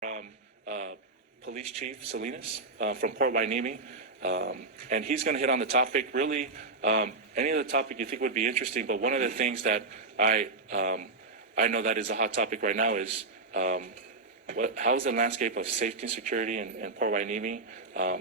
from Police Chief Salinas from Port Hueneme, and he's going to hit on the topic, really any of the topic you think would be interesting, but one of the things that I know that is a hot topic right now is how's the landscape of safety and security in Port Hueneme?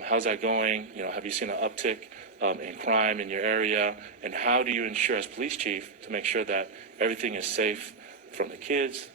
How's that going? You know, have you seen an uptick in crime in your area? And how do you ensure as police chief to make sure that everything is safe from the kids?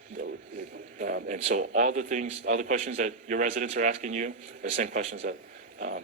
And so all the questions that your residents are asking you are the same questions that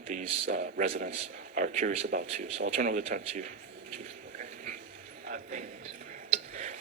these residents are curious about too. So I'll turn over the time to you, Chief.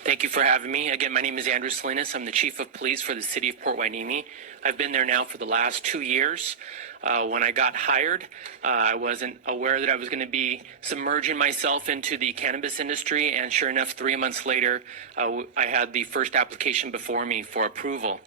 Thank you for having me. Again, my name is Andrew Salinas. I'm the Chief of Police for the City of Port Hueneme. I've been there now for the last 2 years. When I got hired, I wasn't aware that I was going to be submerging myself into the cannabis industry, and sure enough, 3 months later, I had the first application before me for approval.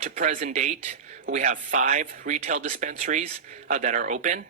To present date, we have 5 retail dispensaries that are open,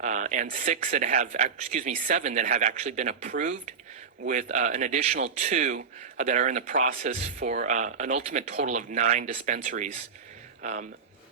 and 7 that have actually been approved, with an additional 2 that are in the process for an ultimate total of 9 dispensaries.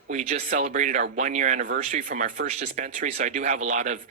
We just celebrated our 1-year anniversary from our first dispensary, so I do have a lot of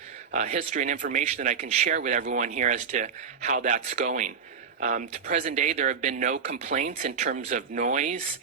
history and information that I can share with everyone here as to how that's going. To present day, there have been no complaints in terms of noise,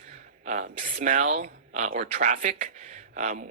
smell, or traffic.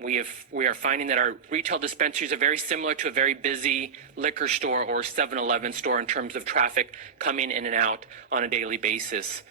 We are finding that our retail dispensaries are very similar to a very busy liquor store or 7-Eleven store in terms of traffic coming in and out on a daily basis.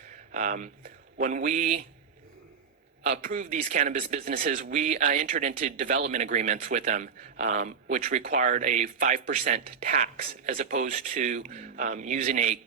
When we approved these cannabis businesses, we entered into development agreements with them, which required a 5% tax as opposed to using a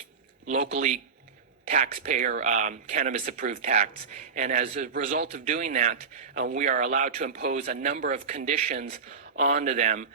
locally taxpayer cannabis approved tax. And as a result of doing that, we are allowed to impose a number of conditions onto them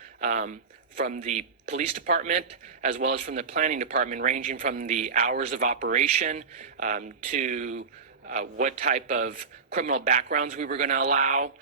from the police department as well as from the planning department, ranging from the hours of operation to what type of criminal backgrounds we were going to allow,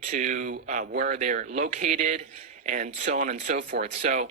to where they're located, and so on and so forth. So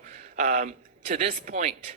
to this point,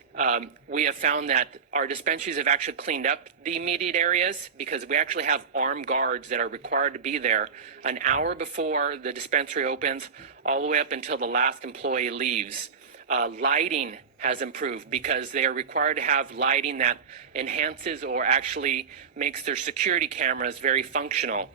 we have found that our dispensaries have actually cleaned up the immediate areas, because we actually have armed guards that are required to be there an hour before the dispensary opens, all the way up until the last employee leaves. Lighting has improved because they are required to have lighting that enhances or actually makes their security cameras very functional.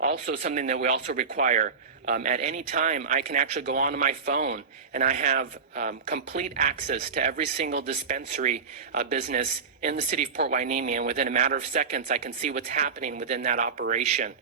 Also, something that we also require, at any time, I can actually go onto my phone and I have complete access to every single dispensary business in the city of Port Hueneme, and within a matter of seconds, I can see what's happening within that operation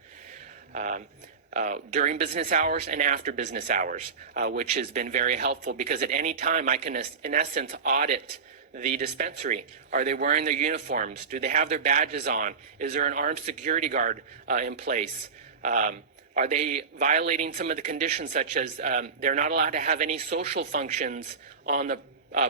during business hours and after business hours, which has been very helpful, because at any time I can, in essence, audit the dispensary. Are they wearing their uniforms? Do they have their badges on? Is there an armed security guard in place? Are they violating some of the conditions, such as they're not allowed to have any social functions on the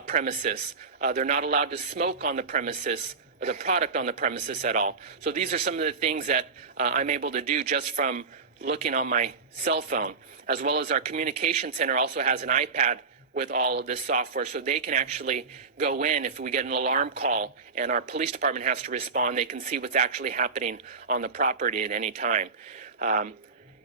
premises? They're not allowed to smoke on the premises, or the product on the premises at all. So these are some of the things that I'm able to do just from looking on my cell phone, as well as our communication center also has an iPad with all of this software, so they can actually go in if we get an alarm call and our police department has to respond. They can see what's actually happening on the property at any time.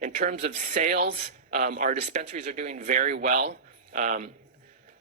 In terms of sales, our dispensaries are doing very well.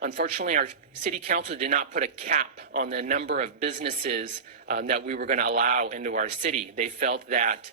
Unfortunately, our city council did not put a cap on the number of businesses that we were going to allow into our city. They felt that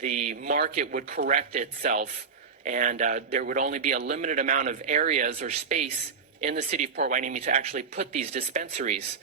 the market would correct itself, and there would only be a limited amount of areas or space in the city of Port Hueneme to actually put these dispensaries.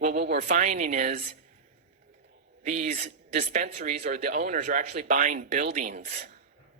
Well, what we're finding is these dispensaries, or the owners, are actually buying buildings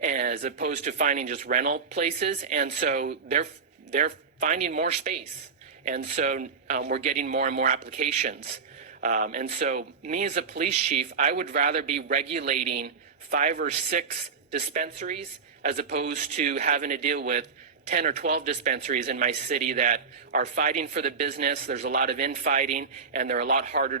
as opposed to finding just rental places, and so they're finding more space, and so we're getting more and more applications. And so me as a police chief, I would rather be regulating 5 or 6 dispensaries as opposed to having to deal with 10 or 12 dispensaries in my city that are fighting for the business. There's a lot of infighting, and they're a lot harder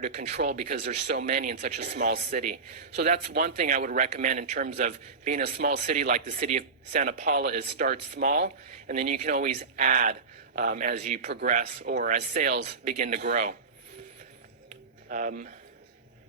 to control because there's so many in such a small city. So that's one thing I would recommend in terms of being a small city like the city of Santa Paula, is start small, and then you can always add as you progress or as sales begin to grow.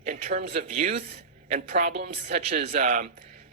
In terms of youth and problems such as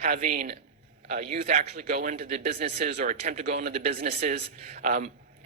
having youth actually go into the businesses or attempt to go into the businesses.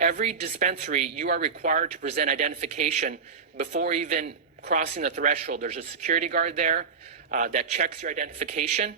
Every dispensary, you are required to present identification before even crossing the threshold. There's a security guard there that checks your identification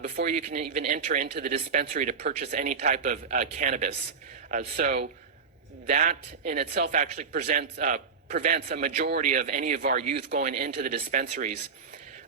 before you can even enter into the dispensary to purchase any type of cannabis. So that in itself actually prevents a majority of any of our youth going into the dispensaries.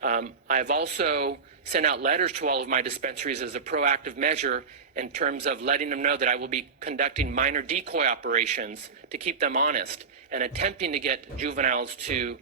I've also sent out letters to all of my dispensaries as a proactive measure in terms of letting them know that I will be conducting minor decoy operations to keep them honest and attempting to get juveniles to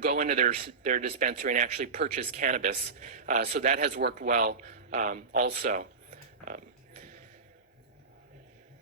go into their dispensary and actually purchase cannabis. So that has worked well also.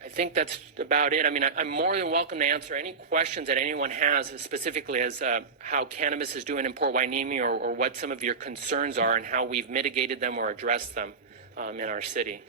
I think that's about it. I mean, I'm more than welcome to answer any questions that anyone has, specifically as how cannabis is doing in Port Hueneme, or what some of your concerns are and how we've mitigated them or addressed them in our city.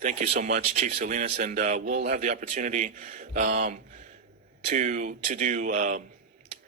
Thank you so much, Chief Salinas, and we'll have the opportunity to do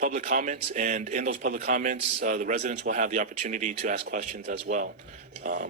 public comments, and in those public comments, the residents will have the opportunity to ask questions as well.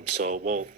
So we'll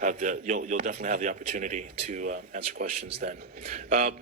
have you'll definitely have the opportunity to answer questions then.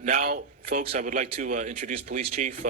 Now, folks, I would like to introduce Police Chief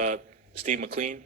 Steve McLean.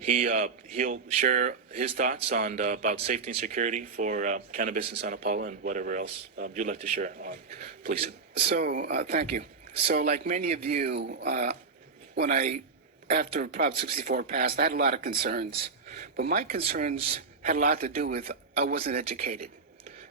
He'll share his thoughts on about safety and security for cannabis in Santa Paula and whatever else you'd like to share on policing. So, thank you. So, like many of you, after Prop 64 passed, I had a lot of concerns. But my concerns had a lot to do with I wasn't educated,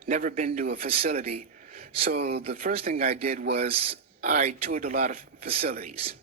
never been to a facility. So the first thing I did was I toured a lot of facilities.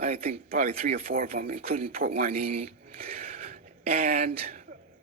I think probably 3 or 4 of them, including Port Hueneme. And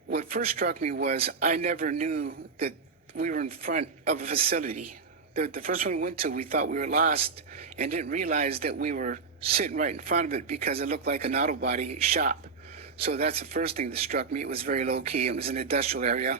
what first struck me was I never knew that we were in front of a facility. The first one we went to, we thought we were lost and didn't realize that we were sitting right in front of it because it looked like an auto body shop. So that's the first thing that struck me. It was very low key. It was an industrial area.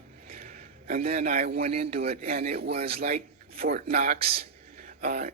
And then I went into it, and it was like Fort Knox.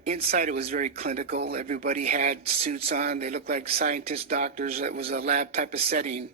Inside, it was very clinical. Everybody had suits on. They looked like scientists, doctors. It was a lab type of setting,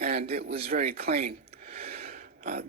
and it was very clean.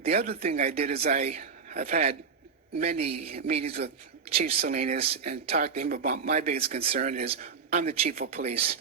The other thing I did is I've had many meetings with Chief Salinas and talked to him about my biggest concern is I'm the chief of police,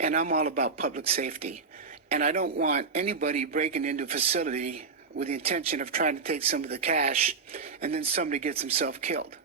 and I'm all about public safety. And I don't want anybody breaking into a facility with the intention of trying to take some of the cash, and then somebody gets himself killed.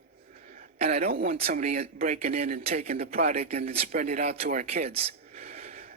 And I don't want somebody breaking in and taking the product and then spreading it out to our kids.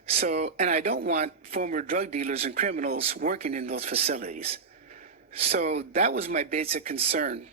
So, and I don't want former drug dealers and criminals working in those facilities. So that was my basic concern.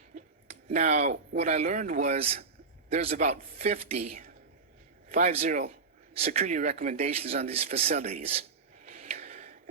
Now, what I learned was there's about 50 security recommendations on these facilities.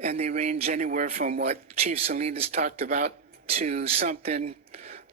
And they range anywhere from what Chief Salinas talked about to something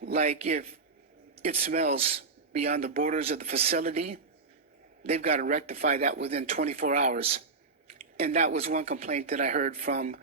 like if it smells beyond the borders of the facility, they've got to rectify that within 24 hours. And that was one complaint that I heard from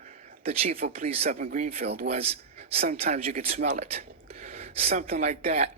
the chief of police up in Greenfield was sometimes you could smell it. Something like that.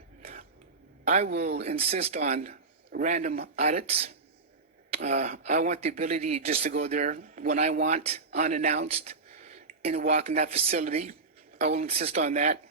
I will insist on random audits. I want the ability just to go there when I want, unannounced, and walk in that facility. I will insist on that.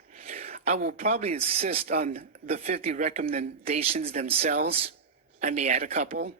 I will probably insist on the 50 recommendations themselves. I may add a couple.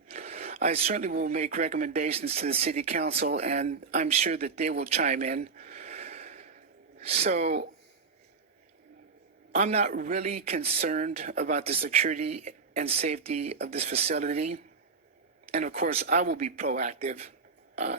I certainly will make recommendations to the city council, and I'm sure that they will chime in. So I'm not really concerned about the security and safety of this facility. And of course, I will be proactive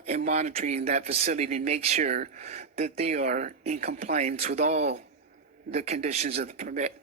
in monitoring that facility and make sure that they are in compliance with all the conditions of the permit.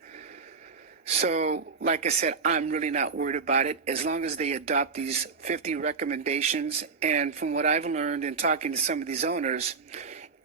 So, like I said, I'm really not worried about it as long as they adopt these 50 recommendations. And from what I've learned in talking to some of these owners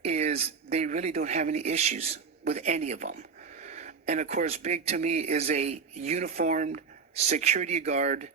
is they really don't have any issues with any of them. And of course, big to me is a uniformed security guard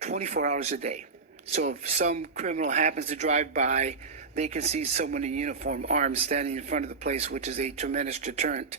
24 hours a day. So if some criminal happens to drive by, they can see someone in uniform, armed, standing in front of the place, which is a tremendous deterrent.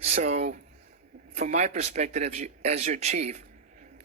So from my perspective as your chief,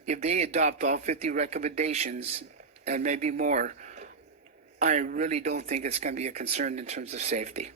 if they adopt all 50 recommendations and maybe more, I really don't think it's going to be a concern in terms of safety.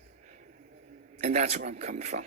And that's where I'm coming from.